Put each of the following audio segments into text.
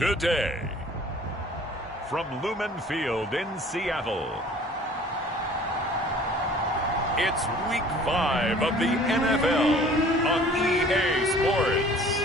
today. From Lumen Field in Seattle, it's Week 5 of the NFL on EA Sports.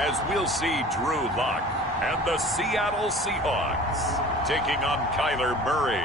As we'll see Drew Lock and the Seattle Seahawks taking on Kyler Murray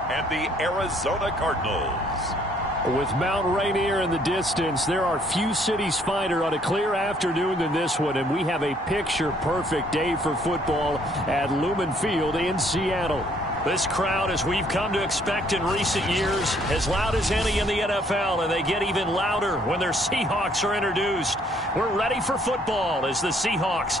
and the Arizona Cardinals. With Mount Rainier in the distance, there are few cities finer on a clear afternoon than this one, and we have a picture-perfect day for football at Lumen Field in Seattle. This crowd, as we've come to expect in recent years, as loud as any in the NFL, and they get even louder when their Seahawks are introduced. We're ready for football as the Seahawks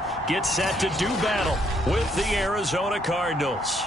get set to do battle with the Arizona Cardinals.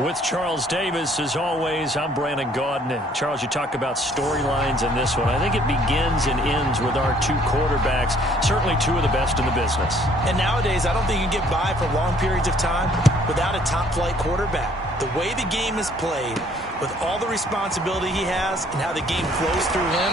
With Charles Davis, as always, I'm Brandon Gaudin. Charles, you talk about storylines in this one. I think it begins and ends with our two quarterbacks, certainly two of the best in the business. And nowadays, I don't think you can get by for long periods of time without a top-flight quarterback. The way the game is played, with all the responsibility he has and how the game flows through him,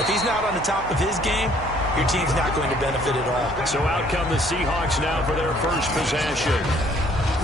if he's not on the top of his game, your team's not going to benefit at all. So out come the Seahawks now for their first possession.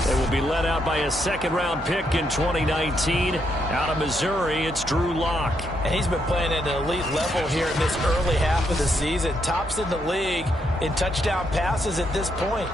They will be led out by a second-round pick in 2019. Out of Missouri, it's Drew Lock. And he's been playing at an elite level here in this early half of the season. Tops in the league in touchdown passes at this point.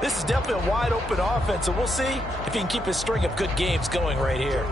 This is definitely a wide-open offense, so we'll see if he can keep his string of good games going right here.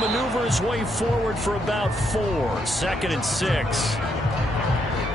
Maneuver his way forward for about 4. 2nd and 6.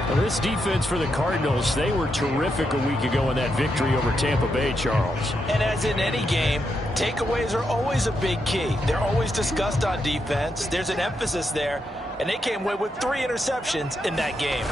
Well, this defense for the Cardinals, they were terrific a week ago in that victory over Tampa Bay, Charles. And as in any game, takeaways are always a big key. They're always discussed on defense. There's an emphasis there, and they came away with 3 interceptions in that game.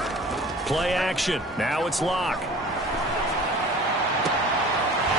Play action. Now it's Lock.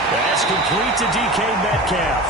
That's complete to DK Metcalf.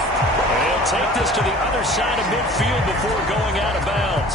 And he'll take this to the other side of midfield before going out of bounds.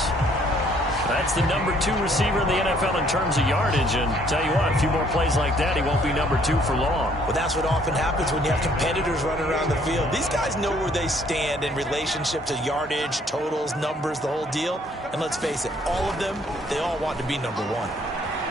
That's the number 2 receiver in the NFL in terms of yardage. And tell you what, a few more plays like that, he won't be number 2 for long. Well, that's what often happens when you have competitors running around the field. These guys know where they stand in relationship to yardage, totals, numbers, the whole deal. And let's face it, all of them, they all want to be number 1.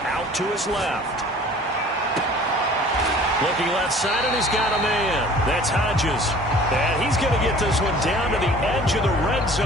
Out to his left. Looking left side, and he's got a man. That's Hodges. And he's going to get this one down to the edge of the red zone.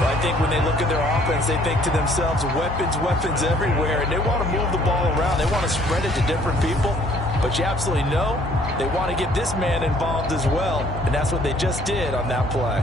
Well, I think when they look at their offense, they think to themselves, weapons, weapons everywhere. And they want to move the ball around. They want to spread it to different people. But you absolutely know they want to get this man involved as well. And that's what they just did on that play.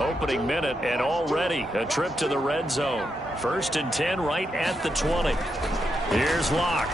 Opening minute, and already a trip to the red zone. 1st and 10 right at the 20. Here's Lock.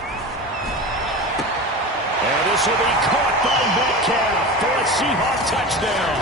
And this will be caught by Metcalf for a Seahawk touchdown.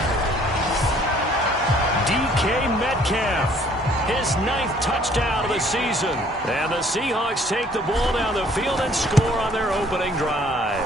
DK Metcalf, his 9th touchdown of the season. And the Seahawks take the ball down the field and score on their opening drive.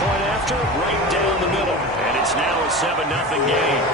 Point after, right down the middle. And it's now a 7-0 game.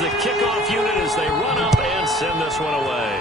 The kickoff unit as they run up and send this one away.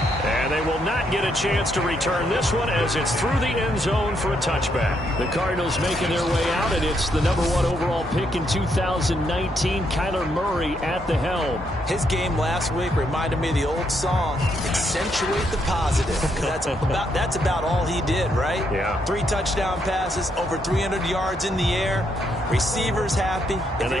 And And they will not get a chance to return this one as it's through the end zone for a touchback. The Cardinals making their way out, and it's the #1 overall pick in 2019, Kyler Murray at the helm. His game last week reminded me of the old song, accentuate the positive. That's about all he did, right? Yeah. 3 touchdown passes, over 300 yards in the air. Receivers happy. And they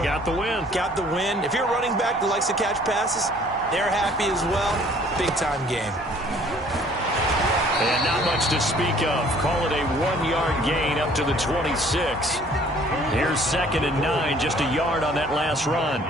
got the win. Got the win. If you're a running back that likes to catch passes, they're happy as well. Big-time game. And not much to speak of. Call it a 1-yard gain up to the 26. Here's 2nd and 9, just a yard on that last run.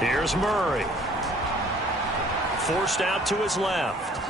Here's Murray. Forced out to his left.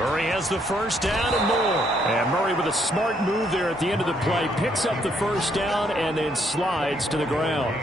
Murray has the first down and more. And Murray with a smart move there at the end of the play. Picks up the first down and then slides to the ground.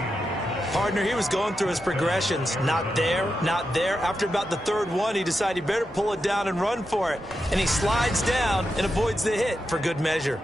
Partner, he was going through his progressions. Not there, not there. After about the 3rd one, he decided he better pull it down and run for it. And he slides down and avoids the hit for good measure.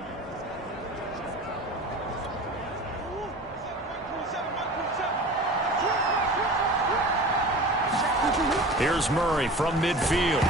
Here's Murray from midfield.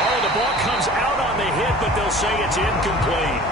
Oh, the ball comes out on the hit, but they'll say it's incomplete.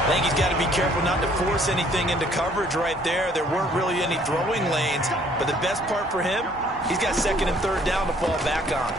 I think he's got to be careful not to force anything into coverage right there. There weren't really any throwing lanes, but the best part for him, he's got 2nd and 3rd down to fall back on.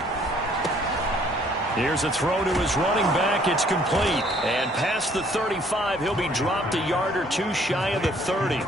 Here's a throw to his running back. It's complete. And past the 35, he'll be dropped a yard or 2 shy of the 30.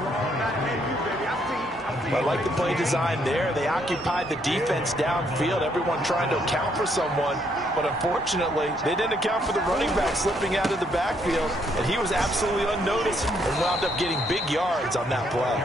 I like the play design there. They occupied the defense downfield, everyone trying to account for someone. But unfortunately, they didn't account for the running back slipping out of the backfield, and he was absolutely unnoticed and wound up getting big yards on that play.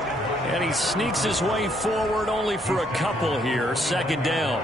And he sneaks his way forward only for a couple here. 2nd down.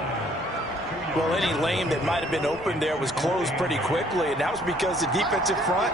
Well, any lane that might have been open there was closed pretty quickly, and that was because the defensive front,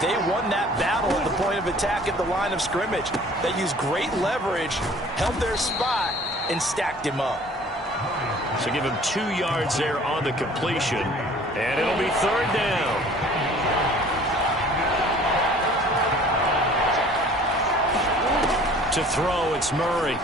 they won that battle at the point of attack at the line of scrimmage. They used great leverage, held their spot, and stacked him up. So give him 2 yards there on the completion, and it'll be 3rd down. To throw, it's Murray.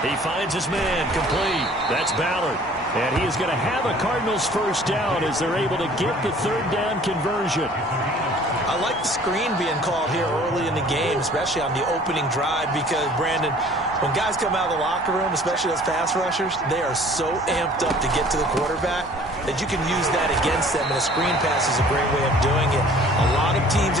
He finds his man, complete. That's Ballard. And he is going to have a Cardinals first down as they're able to get the 3rd down conversion. I like the screen being called here early in the game, especially on the opening drive, because, Brandon, when guys come out of the locker room, especially those pass rushers, they are so amped up to get to the quarterback that you can use that against them, and a screen pass is a great way of doing it. A lot of teams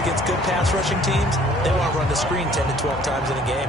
against good pass rushing teams, they want to run the screen 10 to 12 times in a game.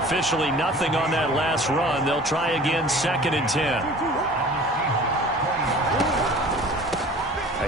Officially nothing on that last run. They'll try again 2nd and 10.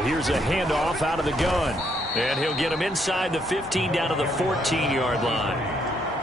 Here's a handoff out of the gun. And he'll get him inside the 15 down to the 14-yard line.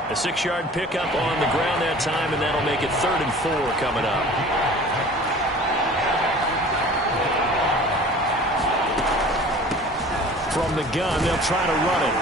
A 6-yard pickup on the ground that time, and that'll make it 3rd and 4 coming up. From the gun, they'll try to run it.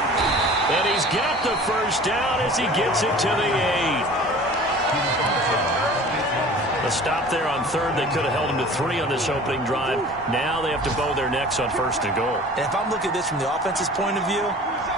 And he's got the first down as he gets it to the 8. A stop there on 3rd. They could have held him to 3 on this opening drive. Now they have to bow their necks on 1st and goal. And if I'm looking at this from the offense's point of view,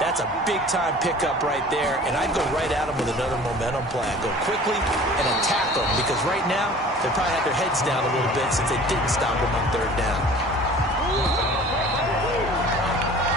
that's a big-time pickup right there. And I'd go right at him with another momentum play. I'd go quickly and attack them, because right now they probably have their heads down a little bit since they didn't stop him on 3rd down.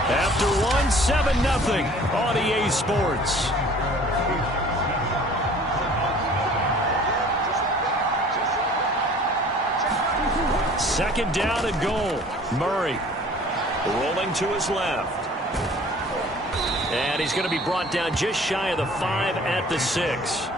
After 7-0 on EA Sports. Second down and goal. Murray rolling to his left. And he's going to be brought down just shy of the 5 at the 6.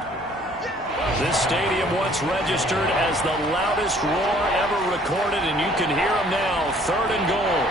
This stadium once registered as the loudest roar ever recorded, and you can hear him now. 3rd and goal.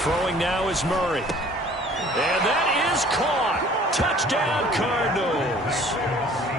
Throwing now is Murray. And that is caught. Touchdown, Cardinals.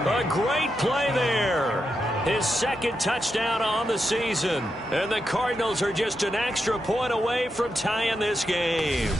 A great play there. His 2nd touchdown on the season. And the Cardinals are just an extra point away from tying this game.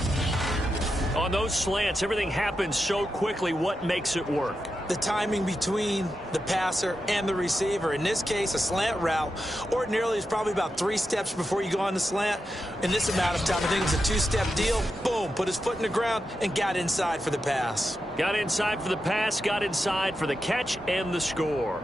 On those slants, everything happens so quickly. What makes it work? the timing between the passer and the receiver. In this case, a slant route ordinarily is probably about 3 steps before you go on the slant. In this amount of time, I think it was a 2-step deal. Boom, put his foot in the ground and got inside for the pass. Got inside for the pass, got inside for the catch and the score.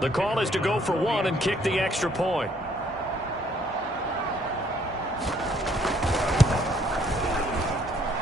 The call is to go for 1 and kick the extra point.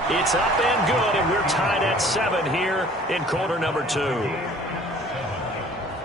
It's up and good, and we're tied at 7 here in quarter number 2.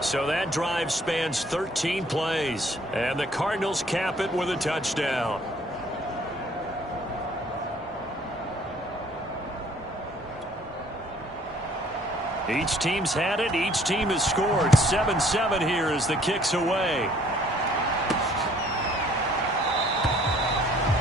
So that drive spans 13 plays, and the Cardinals cap it with a touchdown. Each team's had it. Each team has scored. 7-7 here as the kick's away.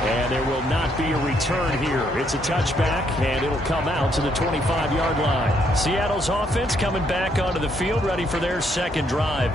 And there will not be a return here. It's a touchback, and it'll come out to the 25-yard line. Seattle's offense coming back onto the field, ready for their second drive.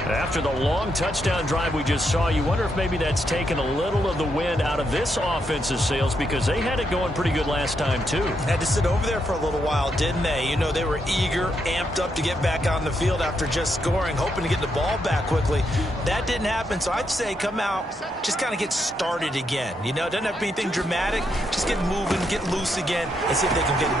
After the long touchdown drive we just saw, you wonder if maybe that's taken a little of the wind out of this offense's sails, because they had it going pretty good last time, too. Had to sit over there for a little while, didn't they? You know, they were eager, amped up to get back on the field after just scoring, hoping to get the ball back quickly. That didn't happen, so I'd say come out, just kind of get started again. You know, it doesn't have to be anything dramatic. Just get moving, get loose again, and see if they can get it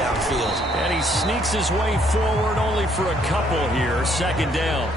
downfield. And he sneaks his way forward only for a couple here. Second down.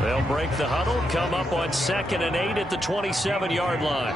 They'll break the huddle, come up on 2nd and 8 at the 27-yard line.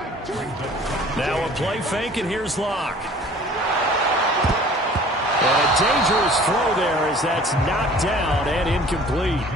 Now a play fake, and here's Locke. And a dangerous throw there as that's knocked down and incomplete.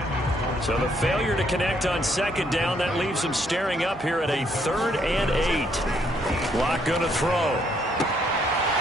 So the failure to connect on 2nd down, that leaves him staring up here at a 3rd and 8. Locke going to throw.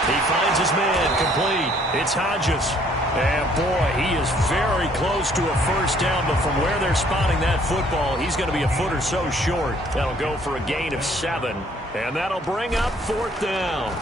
He finds his man, complete. It's Hodges. And, boy, he is very close to a first down, but from where they're spotting that football, he's going to be a foot or so short. That'll go for a gain of 7, and that'll bring up 4th down.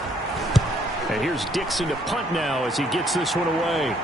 And here's Dixon to punt now as he gets this one away.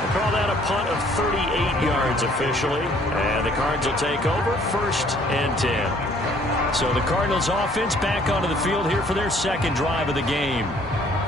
We'll call that a punt of 38 yards officially, and the Cards will take over 1st and 10. So the Cardinals offense back onto the field here for their second drive of the game.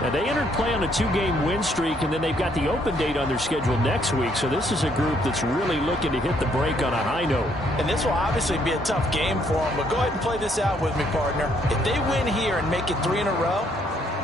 Now, they entered play on a 2-game win streak, and then they've got the open date on their schedule next week. So this is a group that's really looking to hit the break on a high note. And this will obviously be a tough game for them, but go ahead and play this out with me, partner. If they win here and make it 3 in a row,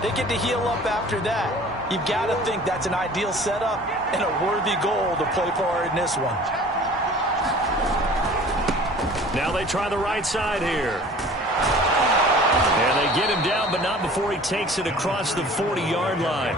they get to heal up after that. You've got to think that's an ideal setup and a worthy goal to play for in this one. Now they try the right side here. And they get him down, but not before he takes it across the 40-yard line.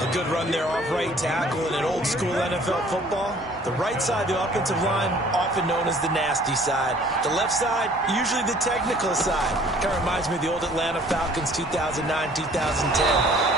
A good run there off right tackle in an old-school NFL football. The right side of the offensive line, often known as the nasty side. The left side, usually the technical side. Kind of reminds me of the old Atlanta Falcons 2009, 2010.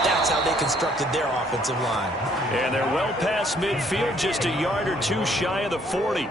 That's how they constructed their offensive line. And they're well past midfield, just a yard or 2 shy of the 40.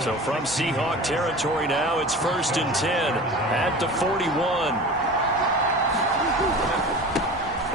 So from Seahawk territory now, it's 1st and 10 at the 41.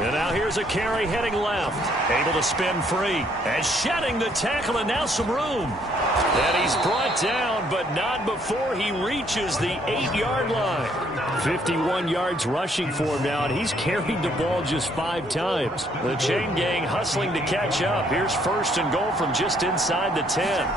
And now here's a carry heading left. Able to spin free. And shedding the tackle, and now some room. And he's brought down, but not before he reaches the 8-yard line. 51 yards rushing for him now, and he's carried the ball just 5 times. The chain gang hustling to catch up. Here's 1st and goal from just inside the 10.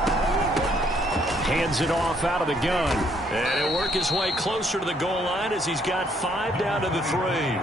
Hands it off out of the gun. And he'll work his way closer to the goal line as he's got 5 down to the 3.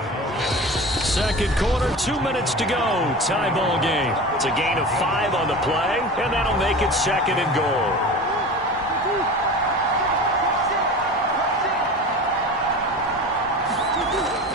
Second quarter, 2 minutes to go. Tie ball game. It's a gain of 5 on the play, and that'll make it 2nd and goal.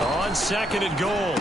On 2nd and goal,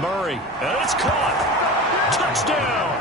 Murray. And it's caught. Touchdown.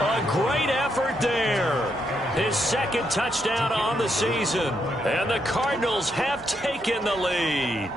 A great effort there. His 2nd touchdown on the season. And the Cardinals have taken the lead.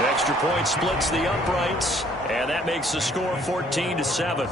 Extra point splits the uprights, and that makes the score 14-7.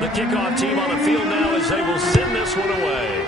The kickoff team on the field now as they will send this one away.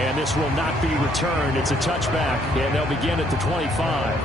And this will not be returned. It's a touchback, and they'll begin at the 25.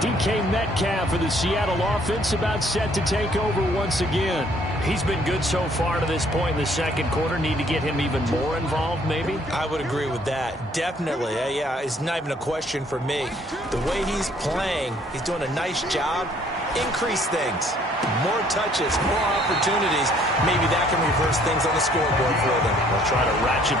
DK Metcalf for the Seattle offense about set to take over once again. He's been good so far to this point in the second quarter. Need to get him even more involved, maybe? I would agree with that. Definitely. Yeah, it's not even a question for me. The way he's playing, he's doing a nice job. Increase things. More touches, more opportunities. Maybe that can reverse things on the scoreboard for them. They'll try to ratchet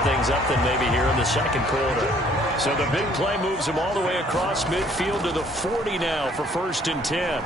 things up then maybe here in the second quarter. So the big play moves him all the way across midfield to the 40 now for 1st and 10.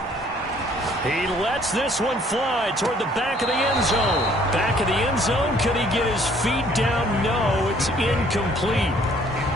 He lets this one fly toward the back of the end zone. Back of the end zone. Could he get his feet down? No, it's incomplete.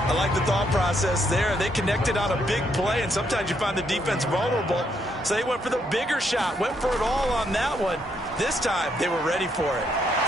I like the thought process there. They connected on a big play, and sometimes you find the defense vulnerable. So they went for the bigger shot, went for it all on that one. This time, they were ready for it.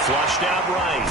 Flushed out right.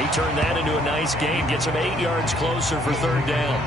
He turned that into a nice gain. Gets him 8 yards closer for 3rd down.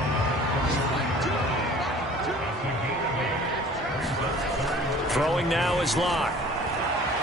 Throwing now is Locke.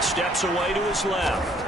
Steps away to his left.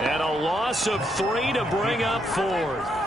And a loss of 3 to bring up 4th.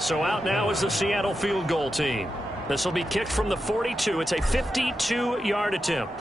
So out now is the Seattle field goal team. This will be kicked from the 42. It's a 52-yard attempt.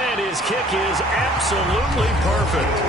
And his kick is absolutely perfect.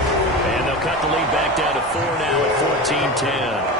And they'll cut the lead back down to 4 now at 14-10.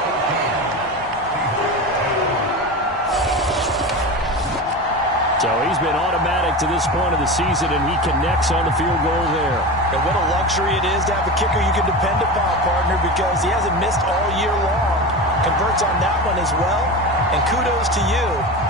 So he's been automatic to this point of the season, and he connects on the field goal there. And what a luxury it is to have a kicker you can depend upon, partner, because he hasn't missed all year long. Converts on that one as well. And kudos to you.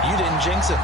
You didn't jinx him.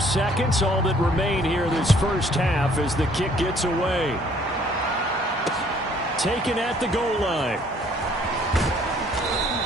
Seconds, all that remain here this first half as the kick gets away. Taken at the goal line.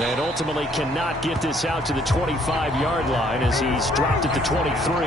And ultimately cannot get this out to the 25-yard line as he's dropped at the 23.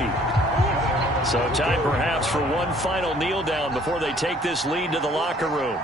So time perhaps for one final kneel down before they take this lead to the locker room.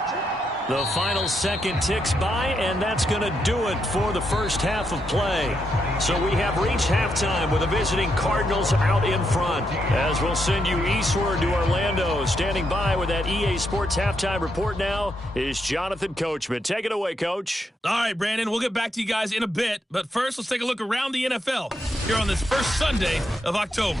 The final second ticks by, and that's going to do it for the first half of play. So we have reached halftime with the visiting Cardinals out in front. As we'll send you eastward to Orlando. Standing by with that EA Sports halftime report now is Jonathan Coachman. Take it away, Coach. All right, Brandon, we'll get back to you guys in a bit. But first, let's take a look around the NFL here on this first Sunday of October.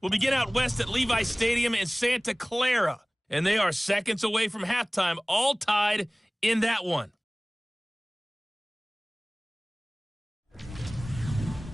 We'll begin out west at Levi Stadium in Santa Clara. And they are seconds away from halftime, all tied in that one.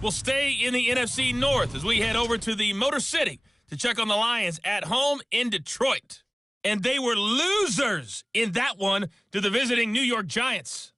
We'll stay in the NFC North as we head over to the Motor City to check on the Lions at home in Detroit. And they were losers in that one to the visiting New York Giants.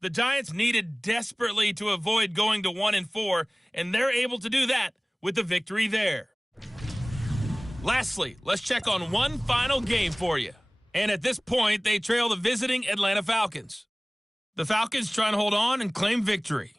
The Giants needed desperately to avoid going to 1-4, and they're able to do that with the victory there. Lastly, let's check on one final game for you. And at this point, they trail the visiting Atlanta Falcons. The Falcons trying to hold on and claim victory.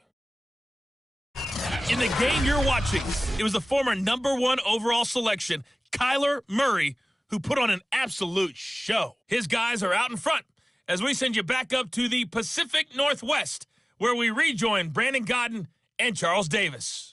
In the game you're watching, it was the former #1 overall selection, Kyler Murray, who put on an absolute show. His guys are out in front as we send you back up to the Pacific Northwest, where we rejoin Brandon Godden and Charles Davis.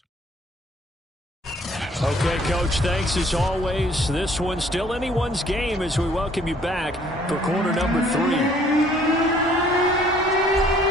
Okay, Coach, thanks as always. This one's still anyone's game as we welcome you back for quarter number 3.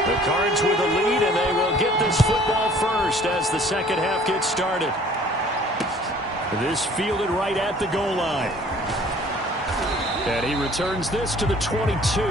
The Cards with a lead, and they will get this football first as the second half gets started. This fielded right at the goal line. And he returns this to the 22.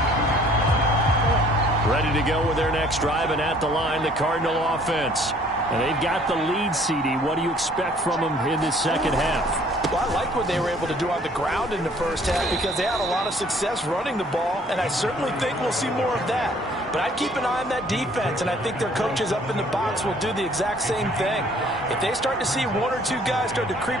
Ready to go with their next drive, and at the line, the Cardinal offense. And they've got the lead, CD. What do you expect from them in this second half? Well, I like what they were able to do on the ground in the first half because they had a lot of success running the ball, and I certainly think we'll see more of that. But I'd keep an eye on that defense, and I think their coaches up in the box will do the exact same thing. If they start to see one or two guys start to creep,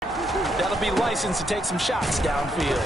that'll be license to take some shots downfield.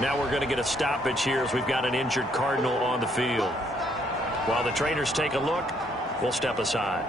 Now we're going to get a stoppage here as we've got an injured Cardinal on the field. While the trainers take a look, we'll step aside.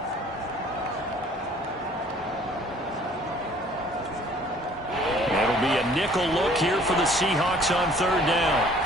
It'll be a nickel look here for the Seahawks on third down.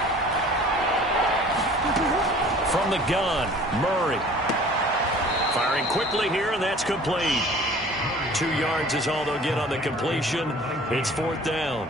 From the gun, Murray. Firing quickly here, and that's complete. 2 yards is all they'll get on the completion. It's fourth down.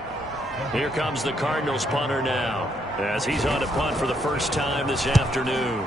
Here comes the Cardinals punter now, as he's on to punt for the first time this afternoon.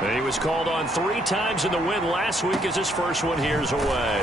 And he was called on 3 times in the win last week as his first one here's away.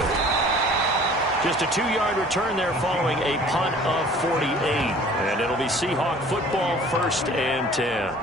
Just a 2-yard return there following a punt of 48. And it'll be Seahawk football, 1st and 10.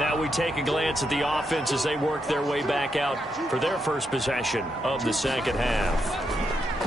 Now we take a glance at the offense as they work their way back out for their first possession of the second half.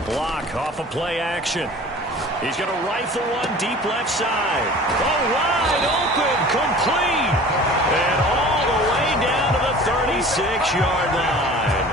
Block off of play action. He's going to rifle one deep left side. Oh, wide open, complete. And all the way down to the 36-yard line.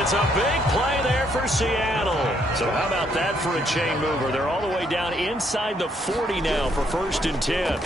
It's a big play there for Seattle. So how about that for a chain mover? They're all the way down inside the 40 now for 1st and 10.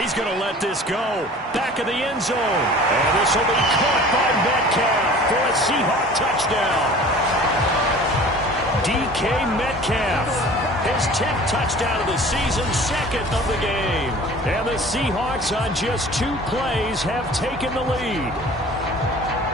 He's going to let this go. Back of the end zone. And this will be caught by Metcalf for a Seahawk touchdown. DK Metcalf, his 10th touchdown of the season, 2nd of the game. And the Seahawks on just 2 plays have taken the lead.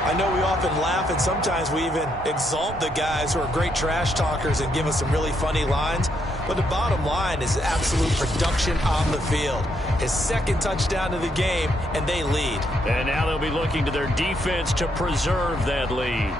I know we often laugh and sometimes we even exalt the guys who are great trash talkers and give us some really funny lines. But the bottom line is absolute production on the field. His 2nd touchdown of the game, and they lead. And now they'll be looking to their defense to preserve that lead.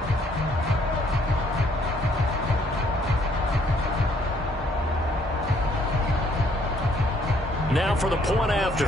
Now for the point after.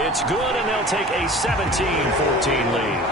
It's good, and they'll take a 17-14 lead.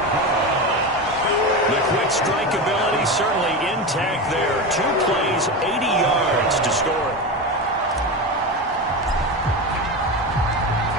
The quick strike ability certainly intact there. 2 plays, 80 yards to score it.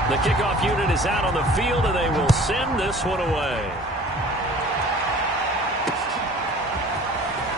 The kickoff unit is out on the field, and they will send this one away.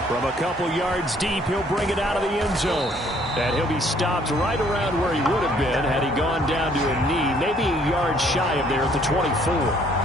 From a couple yards deep, he'll bring it out of the end zone. And he'll be stopped right around where he would have been had he gone down to a knee, maybe a yard shy of there at the 24.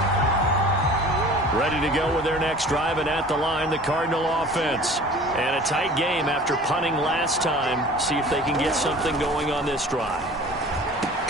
Ready to go with their next drive, and at the line, the Cardinal offense. And a tight game after punting last time. See if they can get something going on this drive.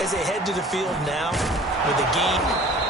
As they head to the field now, with the game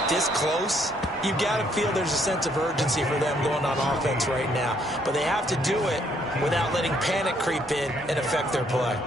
this close, you've got to feel there's a sense of urgency for them going on offense right now. But they have to do it without letting panic creep in and affect their play.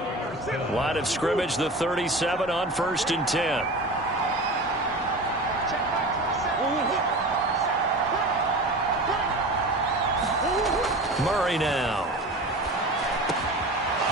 Line of scrimmage, the 37 on 1st and 10. Murray now.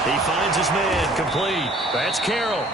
He finds his man, complete. That's Carroll.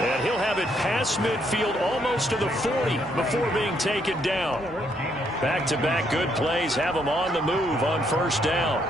And he'll have it past midfield almost to the 40 before being taken down. Back-to-back good plays have him on the move on 1st down.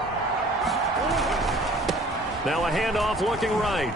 Now a handoff looking right.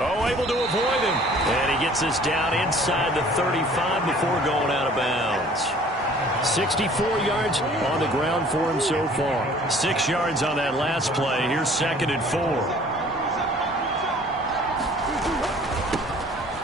Oh, able to avoid him. And he gets this down inside the 35 before going out of bounds. 64 yards on the ground for him so far. 6 yards on that last play. Here's 2nd and 4.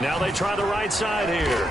Now they try the right side here.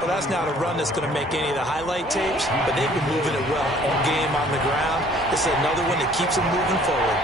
Well, that's not a run that's going to make any of the highlight tapes, but they've been moving it well all game on the ground. This is another one that keeps them moving forward.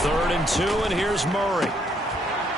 3rd and 2, and here's Murray.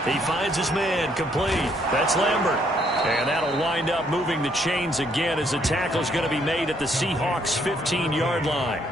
He finds his man, complete. That's Lambert. And that'll wind up moving the chains again as the tackle is going to be made at the Seahawks' 15-yard line.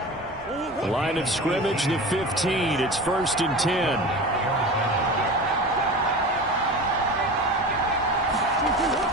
Line of scrimmage, the 15. It's 1st and 10.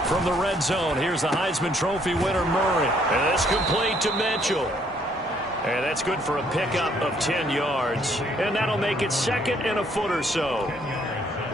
From the red zone, here's the Heisman Trophy winner, Murray. And that's complete to Mitchell. And that's good for a pickup of 10 yards. And that'll make it 2nd and a foot or so.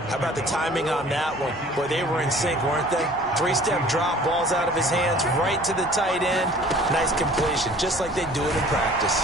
How about the timing on that one? Boy, they were in sync, weren't they? 3-step drop, balls out of his hands, right to the tight end. Nice completion, just like they do it in practice.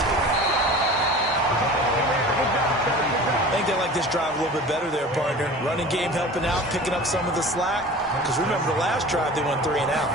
I think they like this drive a little bit better there, partner. Running game helping out, picking up some of the slack. Because remember the last drive, they went 3 and out.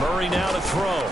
Murray now to throw.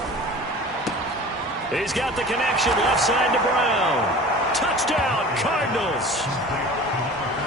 He's got the connection left side to Brown. Touchdown, Cardinals.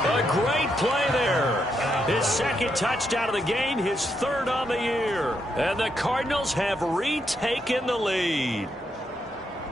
A great play there. His second touchdown of the game, his 3rd on the year. And the Cardinals have retaken the lead.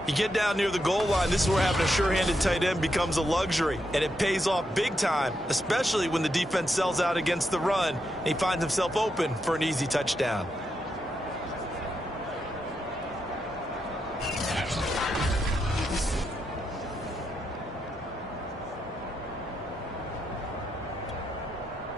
You get down near the goal line, this is where having a sure-handed tight end becomes a luxury. And it pays off big time, especially when the defense sells out against the run. And he finds himself open for an easy touchdown.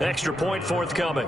Extra point forthcoming.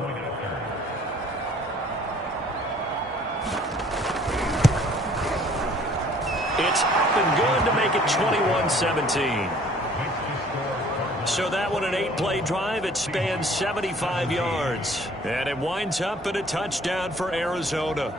It's up and good to make it 21-17. So that one, an 8-play drive. It spans 75 yards. And it winds up in a touchdown for Arizona.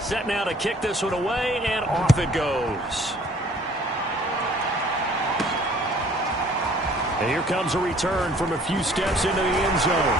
Set now to kick this one away, and off it goes. And here comes a return from a few steps into the end zone.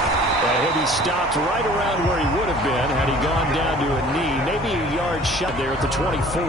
He'll be stopped right around where he would have been had he gone down to a knee. Maybe a yard shot there at the 24.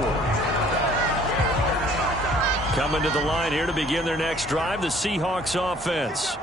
Coming to the line here to begin their next drive, the Seahawks offense.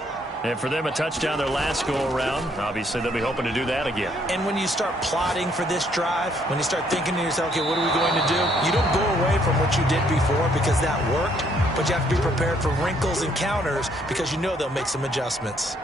And for them, a touchdown their last go-around. Obviously, they'll be hoping to do that again. And when you start plotting for this drive, when you start thinking to yourself, okay, what are we going to do? You don't go away from what you did before because that worked, but you have to be prepared for wrinkles and counters because you know they'll make some adjustments.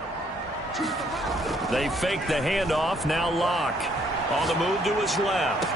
They fake the handoff, now Locke. On the move to his left.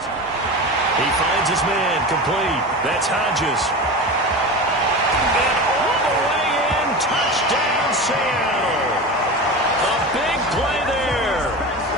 He finds his man, complete. That's Hodges. And all the way in, touchdown Seattle. A big play there.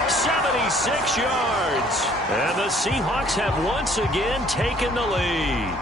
76 yards. And the Seahawks have once again taken the lead.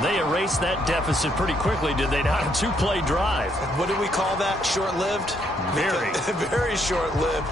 They erased that deficit pretty quickly, did they not? A 2-play drive. What do we call that? Short-lived? Very. Very short-lived.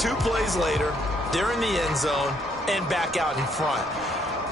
2 plays later, they're in the end zone and back out in front.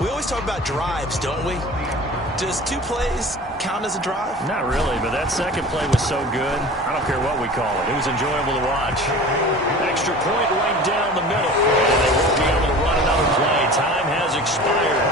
We always talk about drives, don't we? Does 2 plays count as a drive? Not really, but that second play was so good. I don't care what we call it. It was enjoyable to watch. Extra point right down the middle. And they won't be able to run another play. Time has expired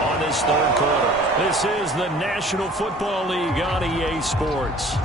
on this 3rd quarter. This is the National Football League on EA Sports.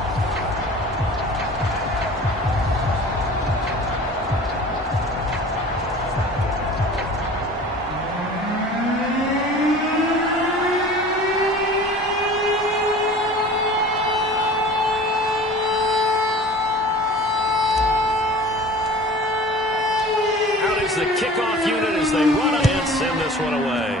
Out is the kickoff unit as they run and send this one away.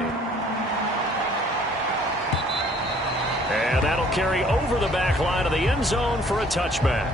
And that'll carry over the back line of the end zone for a touchback.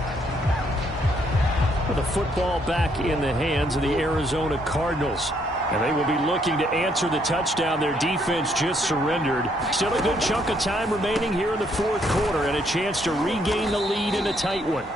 With the football back in the hands of the Arizona Cardinals. And they will be looking to answer the touchdown their defense just surrendered. Still a good chunk of time remaining here in the 4th quarter and a chance to regain the lead in a tight one.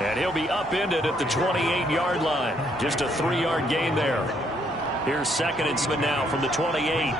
And he'll be upended at the 28-yard line. Just a 3-yard gain there. Here's 2nd and 7 now from the 28.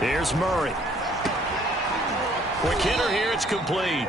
Here's Murray. Quick hitter here. It's complete.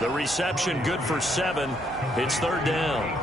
The reception good for 7. It's 3rd down.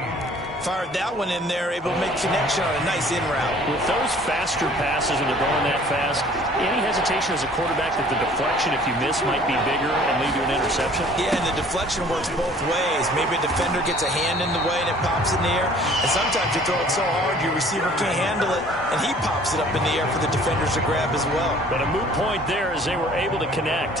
Fired that one in there, able to make connection on a nice in route. With those faster passes and they're going that fast, any hesitation as a quarterback that the deflection, if you miss, might be bigger and lead to an interception? Yeah, and the deflection works both ways. Maybe a defender gets a hand in the way and it pops in the air. And sometimes you throw it so hard your receiver can't handle it, and he pops it up in the air for the defenders to grab as well. But a moot point there as they were able to connect.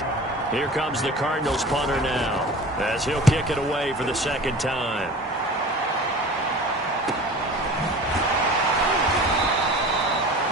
Here comes the Cardinals punter now as he'll kick it away for the 2nd time.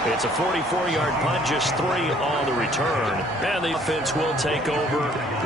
It's a 44-yard punt, just 3 on the return. And the offense will take over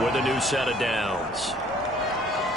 with a new set of downs.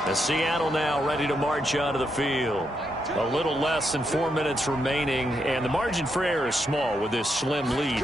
As Seattle now ready to march onto the field. A little less than 4 minutes remaining, and the margin for error is small with this slim lead.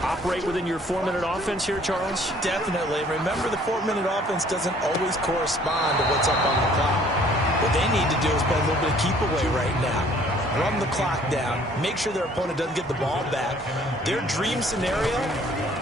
Operate within your 4-minute offense here, Charles? Definitely. Remember, the 4-minute offense doesn't always correspond to what's up on the clock. What they need to do is play a little bit of keep away right now. Run the clock down. Make sure their opponent doesn't get the ball back. Their dream scenario,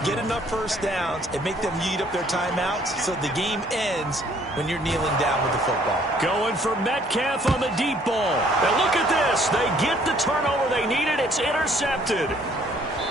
get enough first downs and make them eat up their timeouts so the game ends when you're kneeling down with the football. Going for Metcalf on the deep ball. And look at this. They get the turnover they needed. It's intercepted.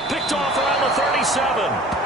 Picked off around the 37.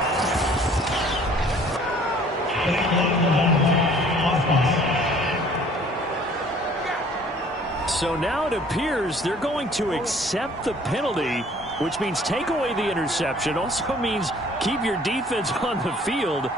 So now it appears they're going to accept the penalty, which means take away the interception. Also means keep your defense on the field.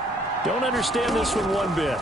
Don't understand this one bit.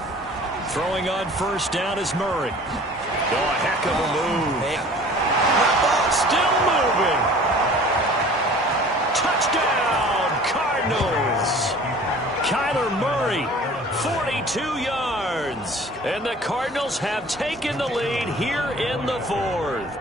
Throwing on first down is Murray. Oh, a heck of a move. Still moving. Touchdown, Cardinals. Kyler Murray, 42 yards. And the Cardinals have taken the lead here in the fourth.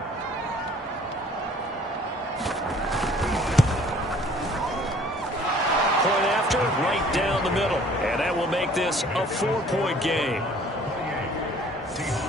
Point after, right down the middle. And that will make this a 4-point game.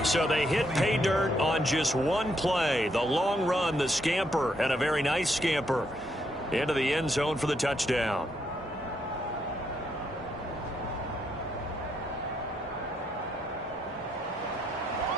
So they hit pay dirt on just one play. The long run, the scamper, and a very nice scamper into the end zone for the touchdown.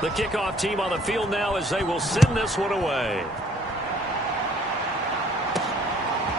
The kickoff team on the field now as they will send this one away.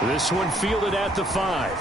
This one fielded at the 5.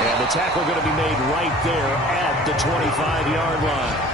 And the tackle going to be made right there at the 25-yard line.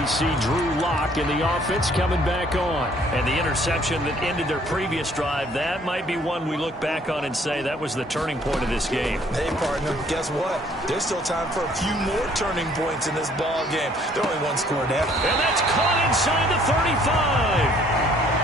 We see Drew Lock in the offense coming back on. And the interception that ended their previous drive, that might be one we look back on and say that was the turning point of this game. Hey, partner, guess what? There's still time for a few more turning points in this ball game. There's only one score down. And that's caught inside the 35.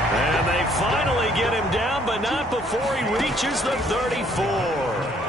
And they finally get him down, but not before he reaches the 34.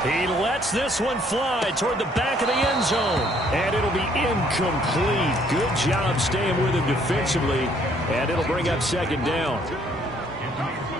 He lets this one fly toward the back of the end zone. And it'll be incomplete. Good job staying with him defensively. And it'll bring up second down.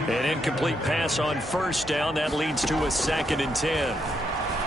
An incomplete pass on first down. That leads to a 2nd and 10.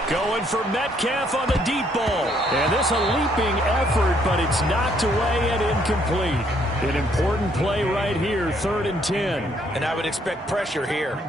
Going for Metcalf on the deep ball. And this a leaping effort, but it's knocked away and incomplete. An important play right here, 3rd and 10. And I would expect pressure here.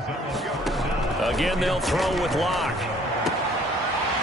Again, they'll throw with Lock.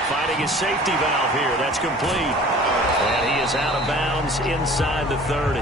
Finding his safety valve here. That's complete. And he is out of bounds inside the 30.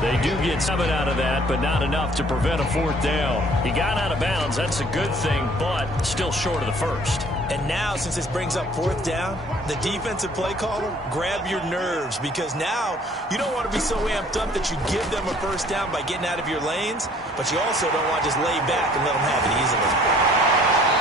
They do get 7 out of that, but not enough to prevent a 4th down. He got out of bounds. That's a good thing, but still short of the first. And now, since this brings up 4th down, the defensive play caller, grab your nerves, because now you don't want to be so amped up that you give them a first down by getting out of your lanes, but you also don't want to just lay back and let them have it easily.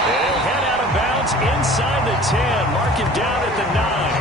And he'll head out of bounds inside the 10, mark him down at the 9.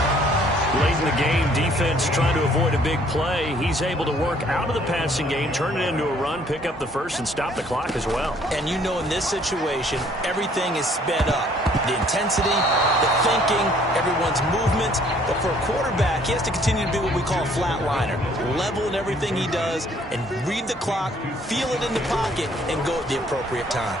Late in the game, defense trying to avoid a big play. He's able to work out of the passing game, turn it into a run, pick up the first, and stop the clock as well. And you know in this situation, everything is sped up. The intensity, the thinking, everyone's movement. But for a quarterback, he has to continue to be what we call a flatliner. Level in everything he does and read the clock, feel it in the pocket, and go at the appropriate time.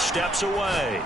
Steps away.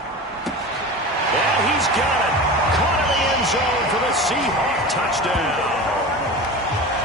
And he's got it. Caught in the end zone for the Seahawks touchdown.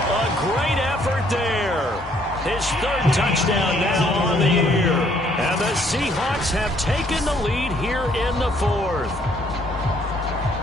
A great effort there. His 3rd touchdown now on the year. And the Seahawks have taken the lead here in the 4th.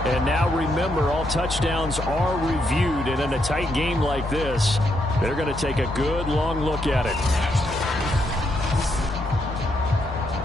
And now remember, all touchdowns are reviewed. And in a tight game like this, they're going to take a good long look at it.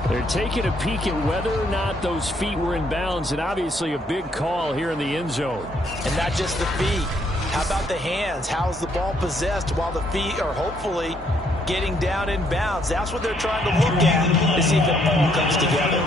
They're taking a peek at whether or not those feet were in bounds, and obviously a big call here in the end zone. And not just the feet. How about the hands? How's the ball possessed while the feet are hopefully getting down in bounds? That's what they're trying to look at to see if it all comes together.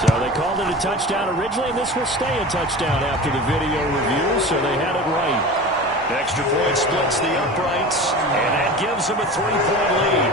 So they called it a touchdown originally, and this will stay a touchdown after the video review, so they had it right. Extra point splits the uprights, and that gives them a 3-point lead.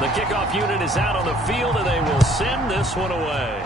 The kickoff unit is out on the field, and they will send this one away.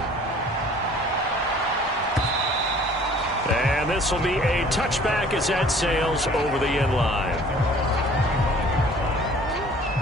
And this will be a touchback as that sails over the end line.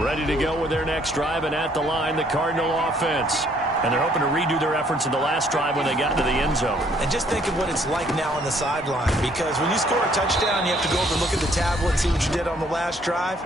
Ready to go with their next drive, and at the line, the Cardinal offense. And they're hoping to redo their efforts in the last drive when they got into the end zone. And just think of what it's like now on the sideline, because when you score a touchdown, you have to go over and look at the tablet and see what you did on the last drive.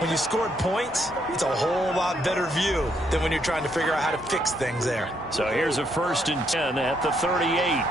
When you scored points, it's a whole lot better view than when you're trying to figure out how to fix things there. So here's a 1st and 10 at the 38.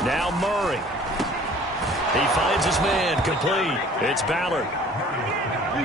Now Murray. He finds his man, complete. It's Ballard.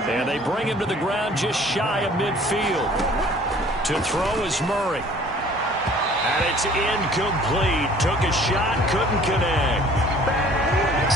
And they bring him to the ground just shy of midfield. To throw is Murray. And it's incomplete. Took a shot, couldn't connect.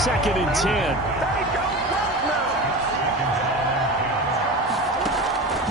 2nd and 10.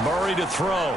Murray to throw.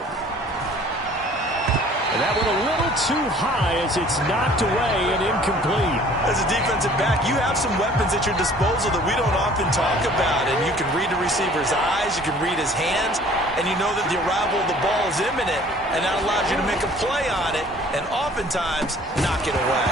And that one a little too high as it's knocked away and incomplete. As a defensive back, you have some weapons at your disposal that we don't often talk about. And you can read the receiver's eyes, you can read his hands, and you know that the arrival of the ball is imminent, and that allows you to make a play on it and oftentimes knock it away.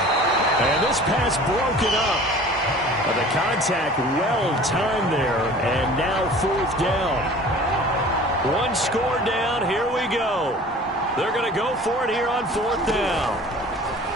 And this pass broken up. But the contact well timed there, and now 4th down. One score down, here we go. They're going to go for it here on 4th down.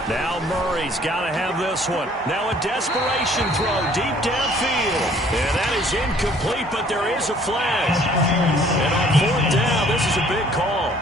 Now Murray's got to have this one. Now a desperation throw deep downfield. And that is incomplete, but there is a flag. And on 4th down, this is a big call.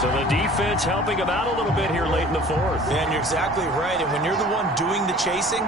So the defense helping him out a little bit here late in the 4th. And you're exactly right. And when you're the one doing the chasing,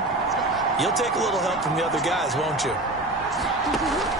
you'll take a little help from the other guys, won't you?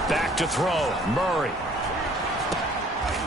Back to throw, Murray.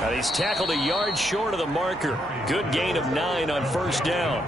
And he's tackled a yard short of the marker. Good gain of 9 on 1st down.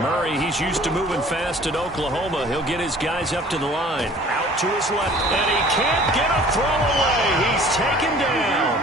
Murray, he's used to moving fast in Oklahoma. He'll get his guys up to the line. Out to his left. And he can't get a throw away. He's taken down.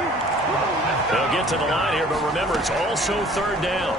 They'll get to the line here, but remember, it's also 3rd down.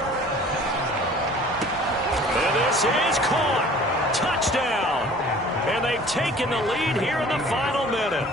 And this is caught. Touchdown. And they've taken the lead here in the final minute.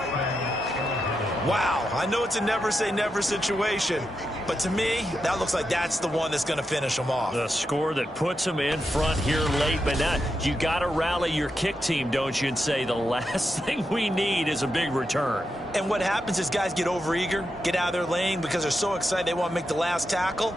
Wow, I know it's a never-say-never situation, but to me, that looks like that's the one that's going to finish them off. The score that puts them in front here late, but now you got to rally your kick team, don't you, and say the last thing we need is a big return. And what happens is guys get overeager, get out of their lane because they're so excited they want to make the last tackle.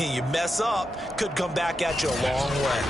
You mess up, could come back at you a long way.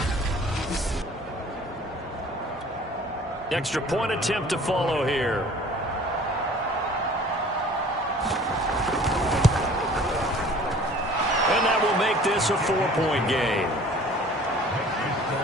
Extra point attempt to follow here. And that will make this a 4-point game.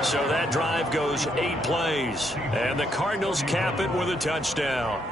So that drive goes 8 plays. And the Cardinals cap it with a touchdown.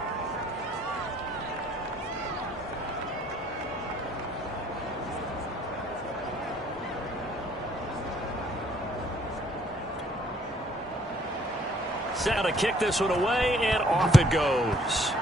Now to kick this one away, and off it goes.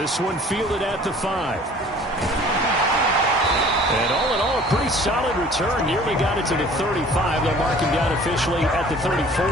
This one fielded at the 5. And all in all, a pretty solid return. Nearly got it to the 35. They'll mark him down officially at the 34.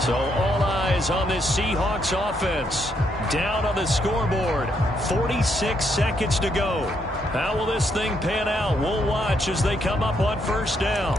So all eyes on this Seahawks offense. Down on the scoreboard. 46 seconds to go. How will this thing pan out? We'll watch as they come up on 1st down.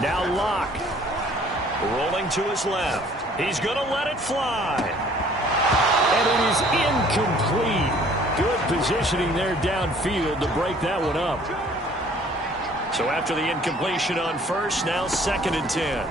Now Locke. Rolling to his left. He's going to let it fly. And it is incomplete. Good positioning there downfield to break that one up. So after the incompletion on 1st, now 2nd and 10.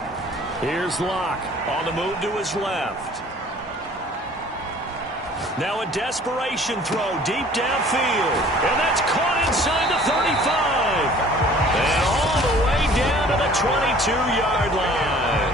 Here's Locke on the move to his left. Now a desperation throw deep downfield. And that's caught inside the 35. And all the way down to the 22-yard line.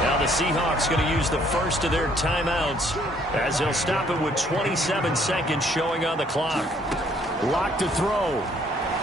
Now the Seahawks going to use the first of their timeouts as they'll stop it with 27 seconds showing on the clock. Locke to throw.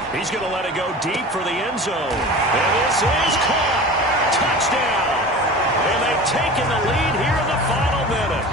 He's going to let it go deep for the end zone. And this is caught. Touchdown. And they've taken the lead here in the final minute.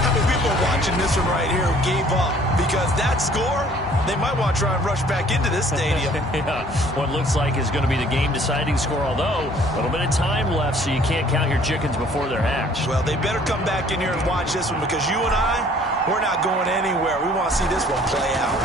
How many people are watching this one right here who gave up? Because that score they might want to try and rush back into this stadium. Yeah, what looks like is going to be the game-deciding score, although a little bit of time left, so you can't count your chickens before they're hatched. Well, they better come back in here and watch this one, because you and I, we're not going anywhere. We want to see this one play out.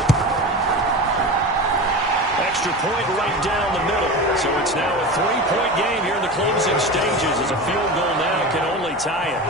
Extra point right down the middle. So it's now a 3-point game here in the closing stages, as a field goal now can only tie it.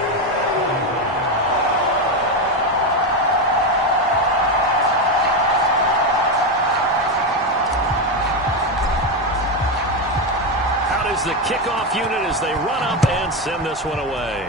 Out is the kickoff unit as they run up and send this one away.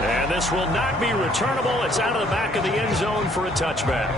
And this will not be returnable. It's out of the back of the end zone for a touchback.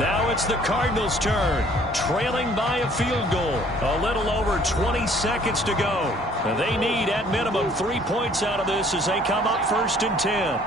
Now it's the Cardinals' turn, trailing by a field goal. A little over 20 seconds to go. They need, at minimum, 3 points out of this as they come up 1st and 10.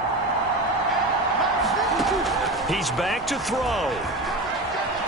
He's back to throw.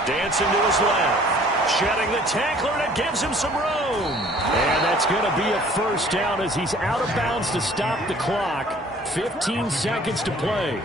Dancing to his left. Shedding the tackler, and it gives him some room. And that's going to be a first down as he's out of bounds to stop the clock. 15 seconds to play.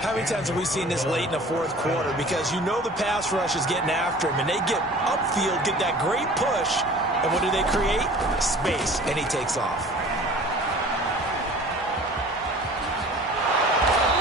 How many times have we seen this late in the fourth quarter? Because you know the pass rush is getting after him, and they get upfield, get that great push, and what do they create? Space, and he takes off.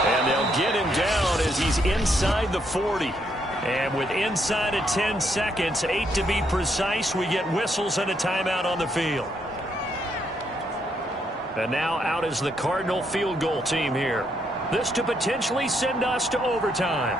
And they'll get him down as he's inside the 40. And with inside of 10 seconds, 8 to be precise, we get whistles and a timeout on the field. And now out is the Cardinal field goal team here. This to potentially send us to overtime.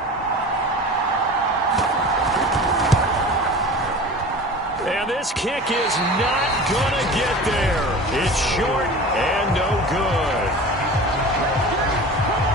And this kick is not going to get there. It's short and no good.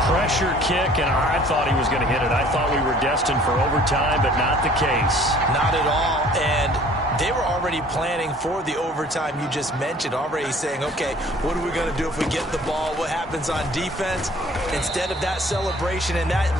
Pressure kick, and I thought he was going to hit it. I thought we were destined for overtime, but not the case. Not at all, and they were already planning for the overtime you just mentioned, already saying, okay, what are we going to do if we get the ball? What happens on defense? Instead of that celebration and that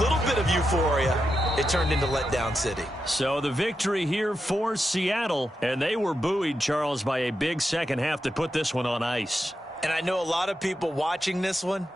little bit of euphoria, it turned into letdown city. So the victory here for Seattle, and they were buoyed, Charles, by a big second half that put this one on ice. And I know a lot of people watching this one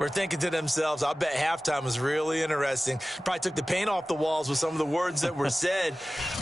were thinking to themselves, I bet halftime was really interesting. Probably took the paint off the walls with some of the words that were said.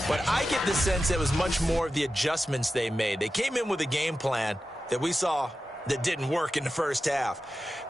But I get the sense it was much more of the adjustments they made. They came in with a game plan that we saw that didn't work in the first half.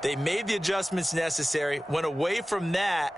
They made the adjustments necessary, went away from that,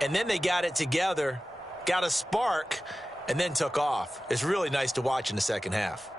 and then they got it together, got a spark, and then took off. It's really nice to watch in the second half.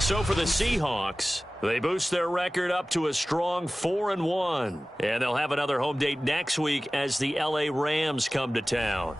So for the Seahawks, they boost their record up to a strong 4-1. And they'll have another home date next week as the LA Rams come to town.